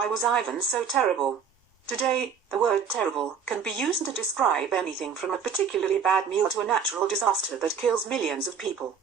Why was Ivan so terrible? Today, the word terrible can be used to describe anything from a particularly bad meal to a natural disaster that kills millions of people.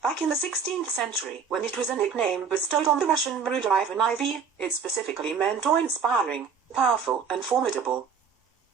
Back in the 16th century, when it was a nickname bestowed on the Russian marauder Ivan IV, it specifically meant awe-inspiring, powerful, and formidable.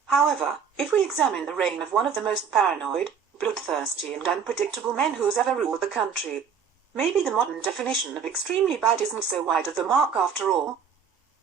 However, if we examine the reign of one of the most paranoid, bloodthirsty, and unpredictable men who has ever ruled the country, maybe the modern definition of extremely bad isn't so wide of the mark after all.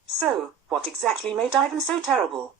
So, what exactly made Ivan so terrible?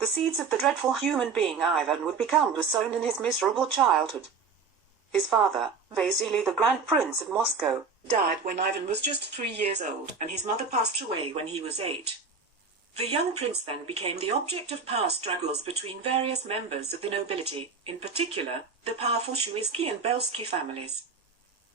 The seeds of the dreadful human being Ivan would become were sown in his miserable childhood. His father, Vasily the Grand Prince of Moscow, died when Ivan was just 3 years old, and his mother passed away when he was 8. The young prince then became the object of power struggles between various members of the nobility, in particular, the powerful Shuisky and Belsky families.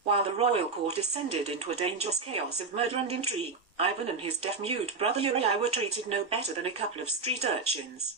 While the royal court descended into a dangerous chaos of murder and intrigue, Ivan and his deaf-mute brother Uri were treated no better than a couple of street urchins.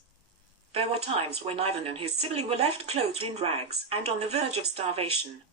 There were times when Ivan and his sibling were left clothed in rags and on the verge of starvation.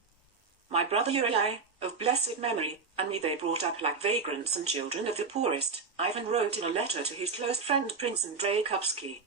My brother Uri, of blessed memory, and me they brought up like vagrants and children of the poorest, Ivan wrote in a letter to his close friend Prince Andrei Kupsky.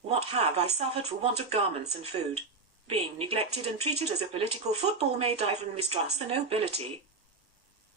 What have I suffered for want of garments and food? Being neglected and treated as a political football made Ivan mistrust the nobility.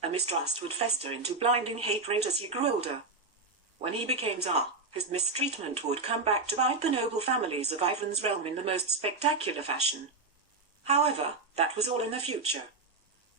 A mistrust would fester into blinding hatred as he grew older. When he became Tsar, his mistreatment would come back to bite the noble families of Ivan's realm in the most spectacular fashion. However, that was all in the future.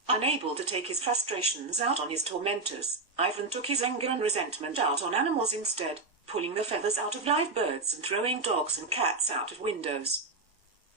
Unable to take his frustrations out on his tormentors, Ivan took his anger and resentment out on animals instead, pulling the feathers out of live birds and throwing dogs and cats out of windows.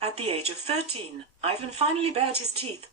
At the age of 13, Ivan finally bared his teeth.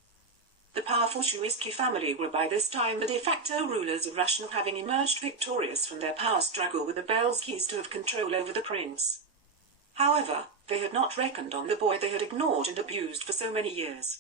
The powerful Shuisky family were by this time the de facto rulers of Russia, having emerged victorious from their power struggle with the Belskys to have control over the prince. However, they had not reckoned on the boy they had ignored and abused for so many years.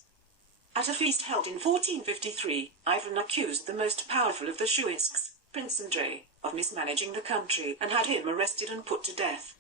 At a feast held in 1453, Ivan accused the most powerful of the Shuisks, Prince Andrei, of mismanaging the country and had him arrested and put to death.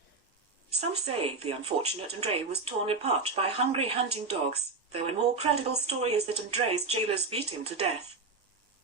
Some say the unfortunate Andrei was torn apart by hungry hunting dogs, though a more credible story is that Andrei's jailers beat him to death.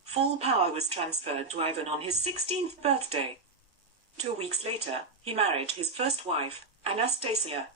Full power was transferred to Ivan on his 16th birthday. 2 weeks later, he married his first wife, Anastasia.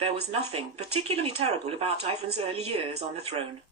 There was nothing particularly terrible about Ivan's early years on the throne.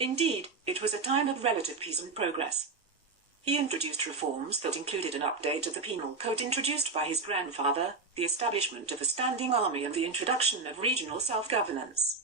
Indeed, it was a time of relative peace and progress. He introduced reforms that included an update of the penal code introduced by his grandfather, the establishment of a standing army, and the introduction of regional self-governance.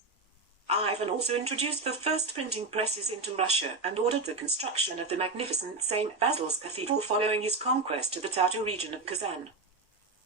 Ivan also introduced the first printing presses into Russia and ordered the construction of the magnificent St. Basil's Cathedral following his conquest of the Tatar region of Kazan.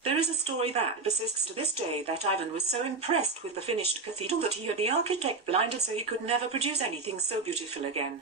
There is a story that persists to this day that Ivan was so impressed with the finished cathedral that he had the architect blinded so he could never produce anything so beautiful again.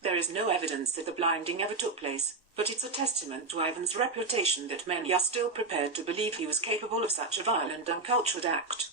There is no evidence that the blinding ever took place, but it's a testament to Ivan's reputation that many are still prepared to believe he was capable of such a vile and uncultured act.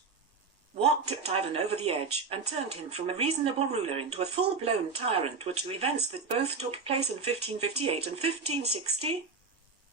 What tipped Ivan over the edge and turned him from a reasonable ruler into a full-blown tyrant were 2 events that both took place in 1558 and 1560.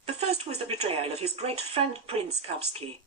The first was the betrayal of his great friend Prince Kupsky.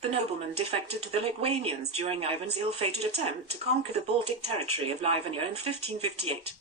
The nobleman defected to the Lithuanians during Ivan's ill-fated attempt to conquer the Baltic territory of Livonia in 1558.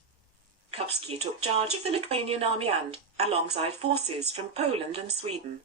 Kupsky took charge of the Lithuanian army and, alongside forces from Poland and Sweden,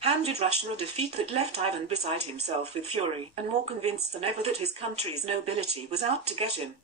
handed Russia a defeat that left Ivan beside himself with fury and more convinced than ever that his country's nobility was out to get him.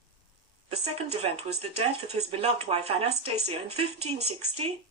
The second event was the death of his beloved wife Anastasia in 1560.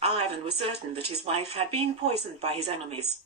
Ivan was certain that his wife had been poisoned by his enemies.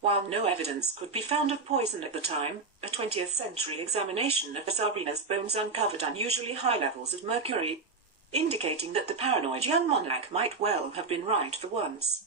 While no evidence could be found of poison at the time, a 20th century examination of the Tsarina's bones uncovered unusually high levels of mercury, indicating that the paranoid young monarch might well have been right for once.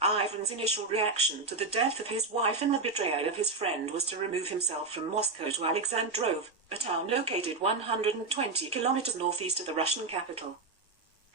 Ivan's initial reaction to the death of his wife and the betrayal of his friend was to remove himself from Moscow to Alexandrov, a town located 120 kilometers northeast of the Russian capital.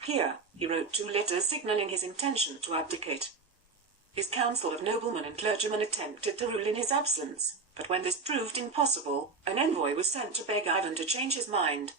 Here, he wrote 2 letters signaling his intention to abdicate. His council of noblemen and clergymen attempted to rule in his absence, but when this proved impossible, an envoy was sent to beg Ivan to change his mind.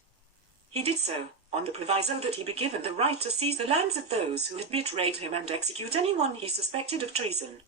He did so, on the proviso that he be given the right to seize the lands of those who had betrayed him and execute anyone he suspected of treason.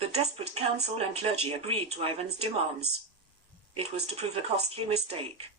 The desperate council and clergy agreed to Ivan's demands. It was to prove a costly mistake.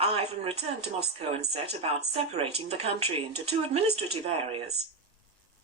Ivan returned to Moscow and set about separating the country into 2 administrative areas.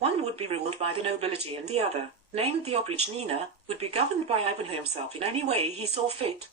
One would be ruled by the nobility and the other, named the Oprichnina, would be governed by Ivan himself in any way he saw fit.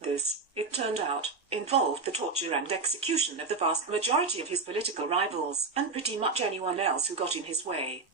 This, it turned out, involved the torture and execution of the vast majority of his political rivals, and pretty much anyone else who got in his way.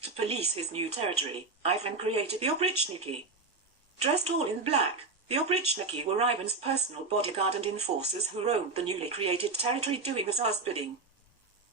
To police his new territory, Ivan created the Oprichniki. Dressed all in black, the Oprichniki were Ivan's personal bodyguard and enforcers who roamed the newly created territory doing the Tsar's bidding.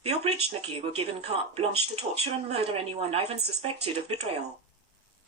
The Oprichniki were given carte blanche to torture and murder anyone Ivan suspected of betrayal.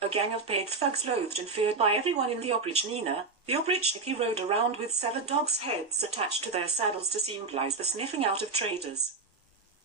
A gang of paid thugs loathed and feared by everyone in the Oprichnina, the Oprichniki rode around with severed dogs' heads attached to their saddles to symbolize the sniffing out of traitors.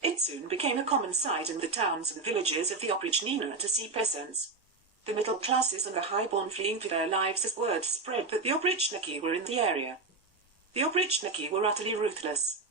It soon became a common sight in the towns and villages of the Oprichnina to see peasants, the middle classes and the highborn fleeing for their lives as word spread that the Oprichniki were in the area. The Oprichniki were utterly ruthless.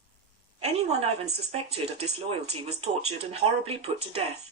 Anyone Ivan suspected of disloyalty was tortured and horribly put to death.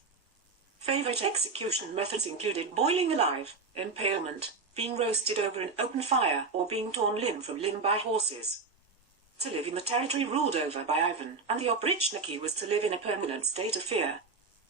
Favorite execution methods included boiling alive, impalement, being roasted over an open fire, or being torn limb from limb by horses. To live in the territory ruled over by Ivan and the Oprichniki was to live in a permanent state of fear,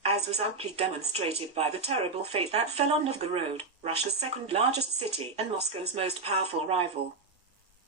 as was amply demonstrated by the terrible fate that fell on Novgorod, Russia's second largest city and Moscow's most powerful rival.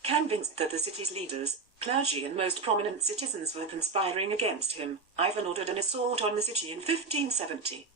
Convinced that the city's leaders, clergy and most prominent citizens were conspiring against him, Ivan ordered an assault on the city in 1570.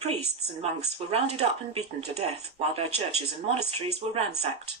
Priests and monks were rounded up and beaten to death, while their churches and monasteries were ransacked.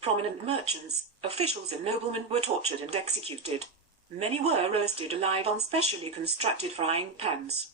Prominent merchants, officials and noblemen were tortured and executed. Many were roasted alive on specially constructed frying pans.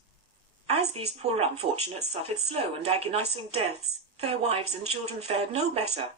As these poor unfortunates suffered slow and agonizing deaths, their wives and children fared no better.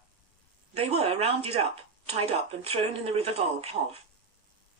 They were rounded up, tied up and thrown in the river Volkhov.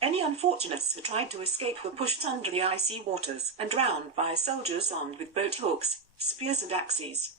Any unfortunates who tried to escape were pushed under the icy waters and drowned by soldiers armed with boat hooks, spears and axes.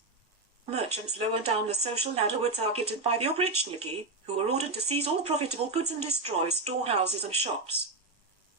Merchants lower down the social ladder were targeted by the Oprichniki, who were ordered to seize all profitable goods and destroy storehouses and shops.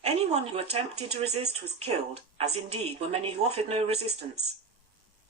Anyone who attempted to resist was killed, as indeed were many who offered no resistance.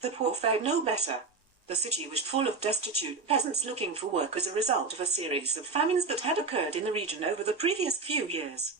The poor fared no better. The city was full of destitute peasants looking for work as a result of a series of famines that had occurred in the region over the previous few years.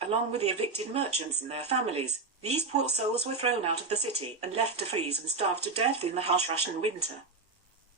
Along with the evicted merchants and their families, these poor souls were thrown out of the city and left to freeze and starve to death in the harsh Russian winter.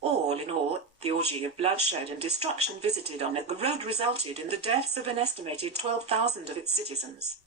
All in all, the orgy of bloodshed and destruction visited on Novgorod resulted in the deaths of an estimated 12,000 of its citizens.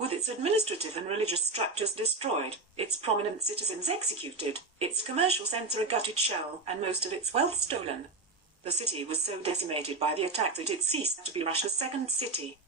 With its administrative and religious structures destroyed, its prominent citizens executed, its commercial center a gutted shell, and most of its wealth stolen, the city was so decimated by the attack that it ceased to be Russia's second city.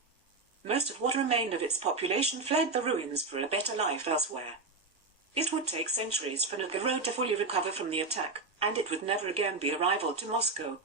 Most of what remained of its population fled the ruins for a better life elsewhere. It would take centuries for Novgorod to fully recover from the attack, and it would never again be a rival to Moscow.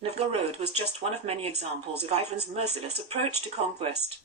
Novgorod was just one of many examples of Ivan's merciless approach to conquest.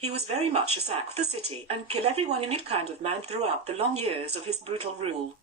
He was very much a sack the city and kill everyone in it kind of man throughout the long years of his brutal rule.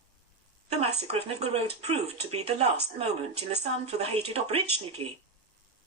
The massacre of Novgorod proved to be the last moment in the sun for the hated Oprichniki.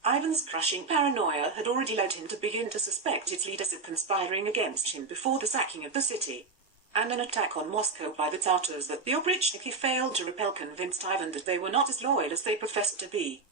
Ivan's crushing paranoia had already led him to begin to suspect its leaders of conspiring against him before the sacking of the city, and an attack on Moscow by the Tartars that the Oprichniki failed to repel convinced Ivan that they were not as loyal as they professed to be.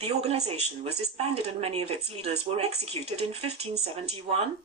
The organization was disbanded and many of its leaders were executed in 1571.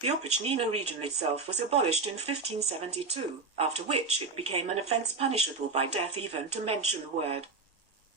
The Oprichnina region itself was abolished in 1572, after which it became an offense punishable by death even to mention the word.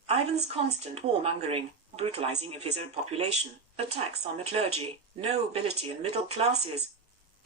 Ivan's constant warmongering, brutalizing of his own population, attacks on the clergy, nobility and middle classes,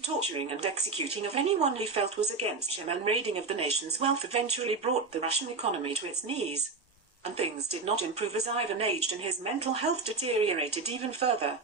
torturing and executing of anyone he felt was against him and raiding of the nation's wealth eventually brought the Russian economy to its knees. And things did not improve as Ivan aged and his mental health deteriorated even further.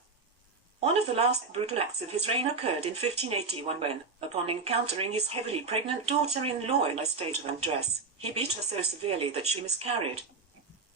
One of the last brutal acts of his reign occurred in 1581 when, upon encountering his heavily pregnant daughter-in-law in a state of undress, he beat her so severely that she miscarried.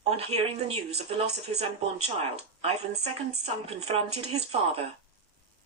On hearing the news of the loss of his unborn child, Ivan's second son confronted his father.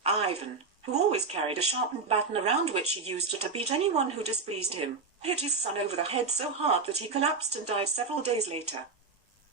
Ivan, who always carried a sharpened baton around which he used to beat anyone who displeased him, hit his son over the head so hard that he collapsed and died several days later.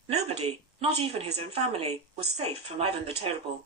Nobody, not even his own family, was safe from Ivan the Terrible.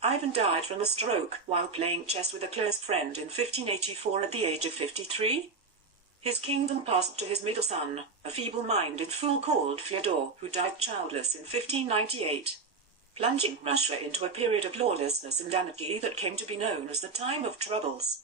Ivan died from a stroke while playing chess with a close friend in 1584 at the age of 53. His kingdom passed to his middle son, a feeble-minded fool called Fyodor, who died childless in 1598, plunging Russia into a period of lawlessness and anarchy that came to be known as the Time of Troubles.